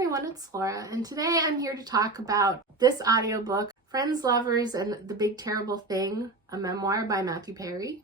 everyone, it's Laura, and today I'm here to talk about this audiobook, Friends, Lovers, and the Big Terrible Thing, a memoir by Matthew Perry.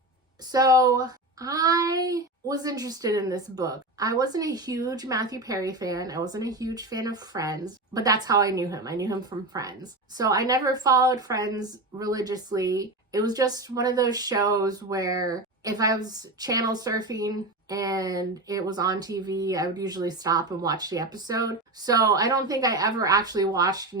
So I was interested in this book. I wasn't a huge Matthew Perry fan. I wasn't a huge fan of Friends, but that's how I knew him. I knew him from Friends. So I never followed Friends religiously. It was just one of those shows where if I was channel surfing and it was on TV, I would usually stop and watch the episode. So I don't think I ever actually watched an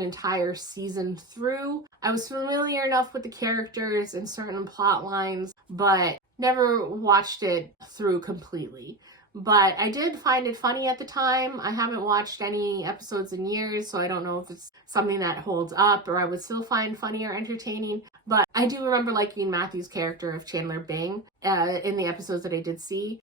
entire season through. I was familiar enough with the characters and certain plot lines, but never watched it through completely. But I did find it funny at the time. I haven't watched any episodes in years, so I don't know if it's something that holds up or I would still find funny or entertaining. But I do remember liking Matthew's character of Chandler Bing in the episodes that I did see.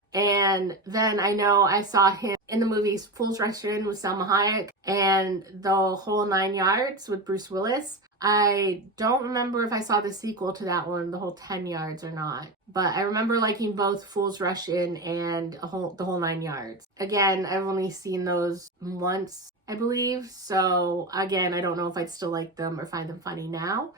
And then I know I saw him in the movies Fools Rush In with Salma Hayek and The Whole 9 Yards with Bruce Willis. I don't remember if I saw the sequel to that one, The Whole 10 Yards, or not. But I remember liking both Fools Rush In and The Whole 9 Yards. Again, I've only seen those once, I believe. So again, I don't know if I'd still like them or find them funny now.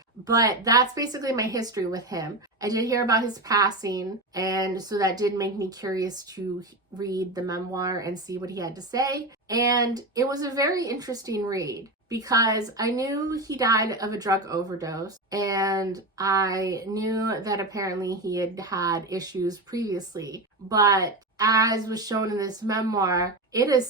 But that's basically my history with him. I did hear about his passing, and so that did make me curious to read the memoir and see what he had to say. And it was a very interesting read, because I knew he died of a drug overdose, and I knew that apparently he had had issues previously. But as was shown in this memoir, it is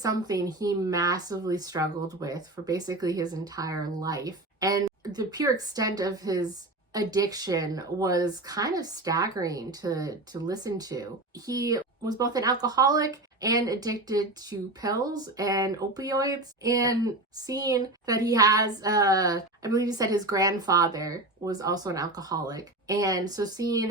something he massively struggled with for basically his entire life. And the pure extent of his addiction was kind of staggering to listen to. He was both an alcoholic and addicted to pills and opioids, and seeing that he has, I believe he said his grandfather was also an alcoholic. And so seeing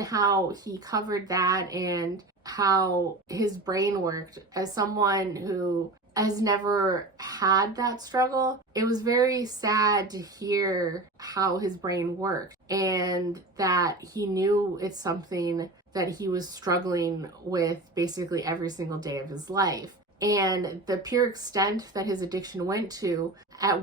how he covered that and how his brain worked as someone who has never had that struggle, it was very sad to hear how his brain worked and that he knew it's something that he was struggling with basically every single day of his life. And the pure extent that his addiction went to, at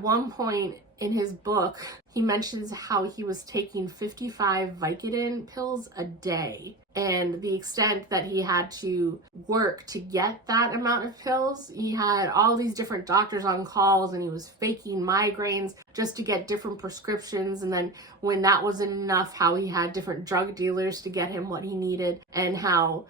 one point in his book, he mentions how he was taking 55 Vicodin pills a day. And the extent that he had to work to get that amount of pills. He had all these different doctors on calls, and he was faking migraines just to get different prescriptions. And then when that wasn't enough, how he had different drug dealers to get him what he needed, and how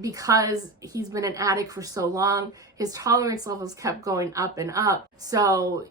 because he's been an addict for so long, his tolerance levels kept going up and up. So,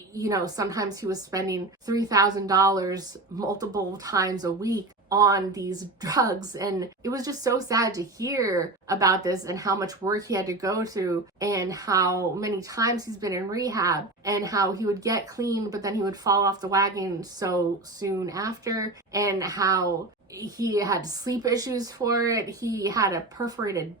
sometimes he was spending $3,000 multiple times a week on these drugs. And it was just so sad to hear about this and how much work he had to go through and how many times he's been in rehab and how he would get clean, but then he would fall off the wagon so soon after, and how he had sleep issues for it. He had a perforated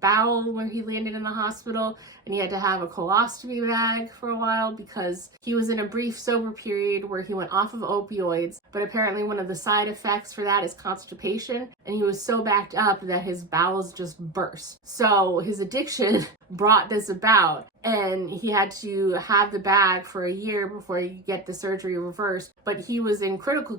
bowel when he landed in the hospital, and he had to have a colostomy bag for a while because he was in a brief sober period where he went off of opioids, but apparently one of the side effects for that is constipation, and he was so backed up that his bowels just burst. So his addiction brought this about, and he had to have the bag for a year before he could get the surgery reversed. But he was in critical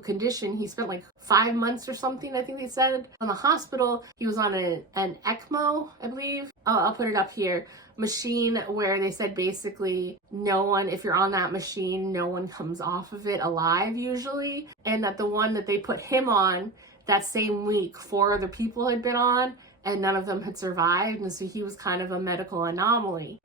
condition. He spent like 5 months or something, I think they said, on the hospital. He was on an ECMO, I believe. I'll put it up here. Machine where they said basically no one, if you're on that machine, no one comes off of it alive usually. And that the one that they put him on that same week, 4 other people had been on, and none of them had survived. And so he was kind of a medical anomaly.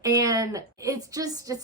And it's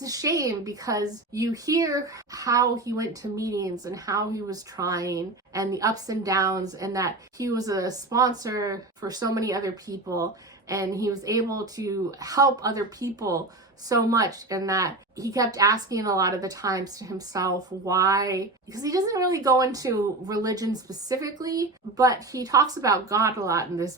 a shame, because you hear how he went to meetings and how he was trying and the ups and downs, and that he was a sponsor for so many other people, and he was able to help other people so much, and that he kept asking a lot of the times to himself why, because he doesn't really go into religion specifically, but he talks about God a lot in this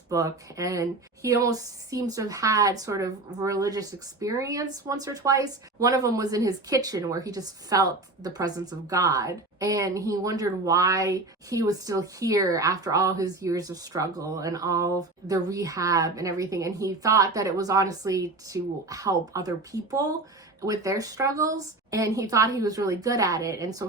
book, and he almost seems to have had sort of religious experience once or twice. One of them was in his kitchen where he just felt the presence of God, and he wondered why he was still here after all his years of struggle and all the rehab and everything, and he thought that it was honestly to help other people with their struggles, and he thought he was really good at it, and so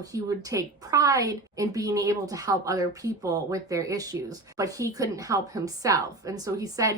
he would take pride in being able to help other people with their issues, but he couldn't help himself. And so he said,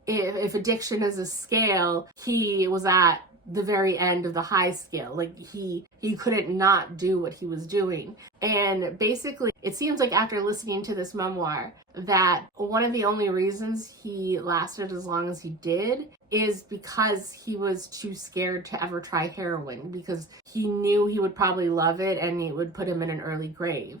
if addiction is a scale, he was at the very end of the high scale. Like he couldn't not do what he was doing. And basically, it seems like after listening to this memoir that one of the only reasons he lasted as long as he did is because he was too scared to ever try heroin, because he knew he would probably love it and it would put him in an early grave.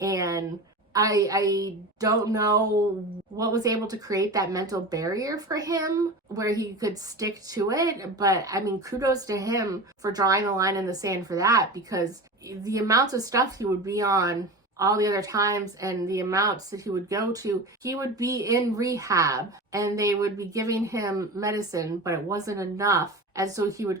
And I don't know what was able to create that mental barrier for him where he could stick to it, but I mean, kudos to him for drawing a line in the sand for that, because the amounts of stuff he would be on all the other times and the amounts that he would go to, he would be in rehab and they would be giving him medicine, but it wasn't enough. And so he would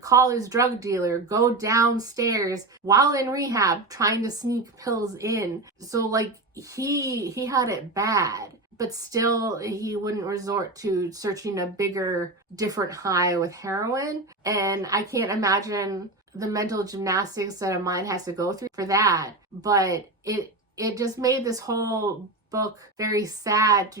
call his drug dealer, go downstairs while in rehab, trying to sneak pills in. So like he had it bad, but still he wouldn't resort to searching a bigger, different high with heroin. And I can't imagine the mental gymnastics that a mind has to go through for that. But it just made this whole book very sad to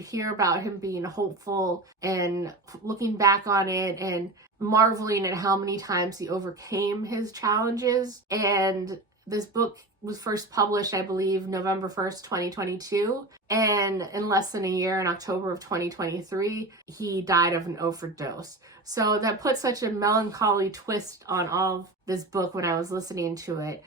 hear about him being hopeful and looking back on it and marveling at how many times he overcame his challenges. And this book was first published, I believe, November 1st, 2022. And in less than a year, in October of 2023, he died of an overdose. So that put such a melancholy twist on all of this book when I was listening to it.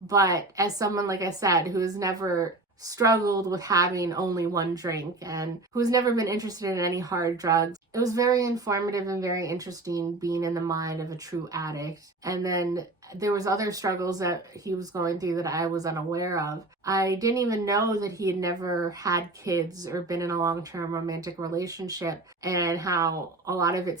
But as someone, like I said, who has never struggled with having only one drink and who's never been interested in any hard drugs, it was very informative and very interesting being in the mind of a true addict. And then there was other struggles that he was going through that I was unaware of. I didn't even know that he had never had kids or been in a long-term romantic relationship, and how a lot of it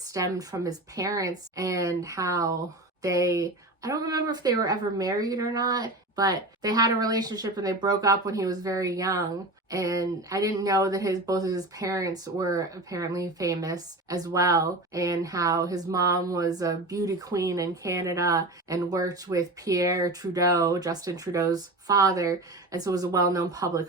stemmed from his parents and how I don't remember if they were ever married or not, but they had a relationship and they broke up when he was very young. And I didn't know that both of his parents were apparently famous as well, and how his mom was a beauty queen in Canada and worked with Pierre Trudeau, Justin Trudeau's father, and so was a well-known public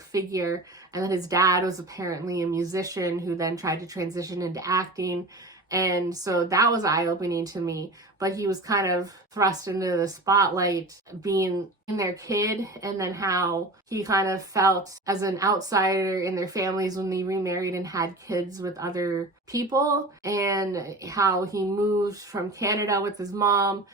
figure. And then his dad was apparently a musician who then tried to transition into acting. And so that was eye-opening to me. But he was kind of thrust into the spotlight being in their kid, and then how he kind of felt as an outsider in their families when they remarried and had kids with other people, and how he moved from Canada with his mom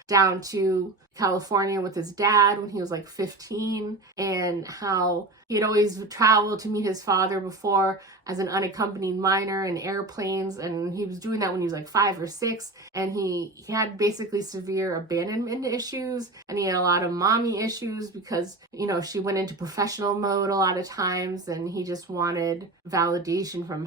down to California with his dad when he was like 15, and how he had always traveled to meet his father before as an unaccompanied minor in airplanes, and he was doing that when he was like 5 or 6, and he had basically severe abandonment issues, and he had a lot of mommy issues because, she went into professional mode a lot of times, and he just wanted validation from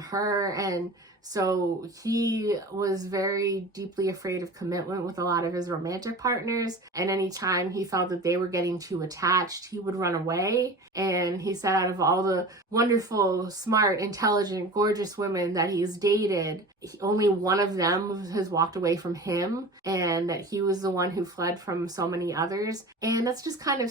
her. And so he was very deeply afraid of commitment with a lot of his romantic partners. And anytime he felt that they were getting too attached, he would run away. And he said out of all the wonderful, smart, intelligent, gorgeous women that he's dated, only one of them has walked away from him, and that he was the one who fled from so many others. And that's just kind of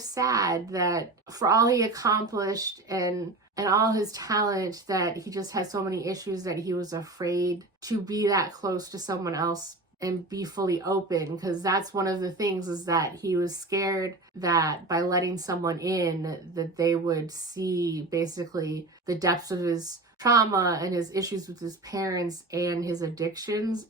sad that for all he accomplished and all his talent, that he just had so many issues that he was afraid to be that close to someone else and be fully open, because that's one of the things, is that he was scared that by letting someone in, that they would see basically the depths of his trauma and his issues with his parents and his addictions,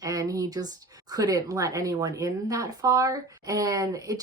and he just couldn't let anyone in that far. And it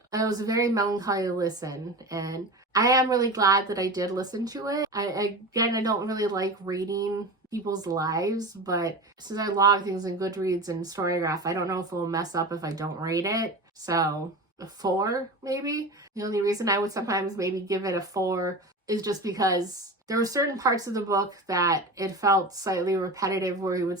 was a very melancholy listen, and I am really glad that I did listen to it. I don't really like reading people's lives, but since I log things in Goodreads and Storygraph, I don't know if it will mess up if I don't rate it. So a 4, maybe. The only reason I would sometimes maybe give it a 4 is just because there were certain parts of the book that it felt slightly repetitive, where he would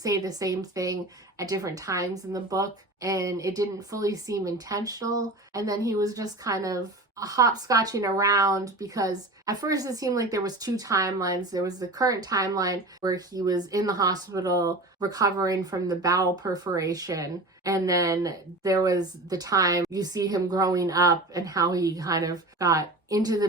say the same thing at different times in the book, and it didn't fully seem intentional. And then he was just kind of hopscotching around, because at first it seemed like there was 2 timelines. There was the current timeline where he was in the hospital recovering from the bowel perforation, And then there was the time you see him growing up and how he kind of got into the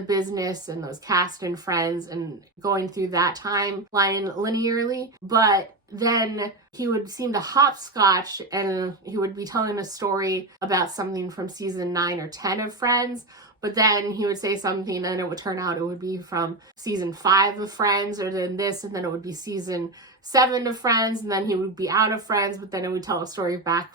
business and those cast and friends and going through that timeline linearly. But then he would seem to hopscotch and he would be telling a story about something from season 9 or 10 of Friends. But then he would say something and it would turn out it would be from season 5 of Friends, or then this, and then it would be season 7 of Friends, and then he would be out of Friends, but then it would tell a story back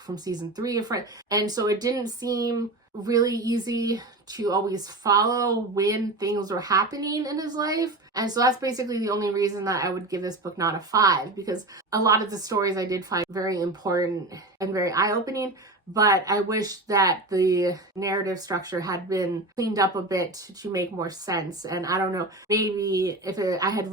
from season 3 of Friends. And so it didn't seem really easy to always follow when things were happening in his life. And so that's basically the only reason that I would give this book not a 5, because a lot of the stories I did find very important and very eye-opening. But I wish that the narrative structure had been cleaned up a bit to make more sense. And I don't know, maybe if I had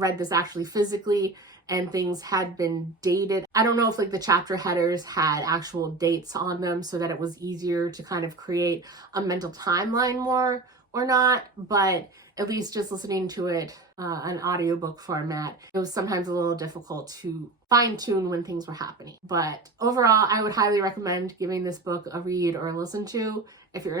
read this actually physically and things had been dated. I don't know if like the chapter headers had actual dates on them so that it was easier to kind of create a mental timeline more or not, but at least just listening to it an audiobook format, it was sometimes a little difficult to fine-tune when things were happening. But overall, I would highly recommend giving this book a read or a listen to if you're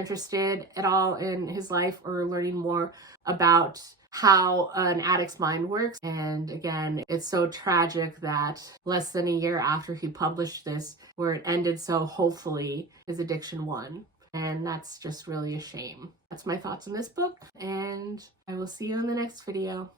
interested at all in his life or learning more about how an addict's mind works. And again, it's so tragic that less than a year after he published this, where it ended so hopefully, his addiction won. And that's just really a shame. That's my thoughts on this book, and I will see you in the next video.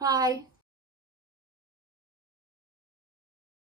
Bye!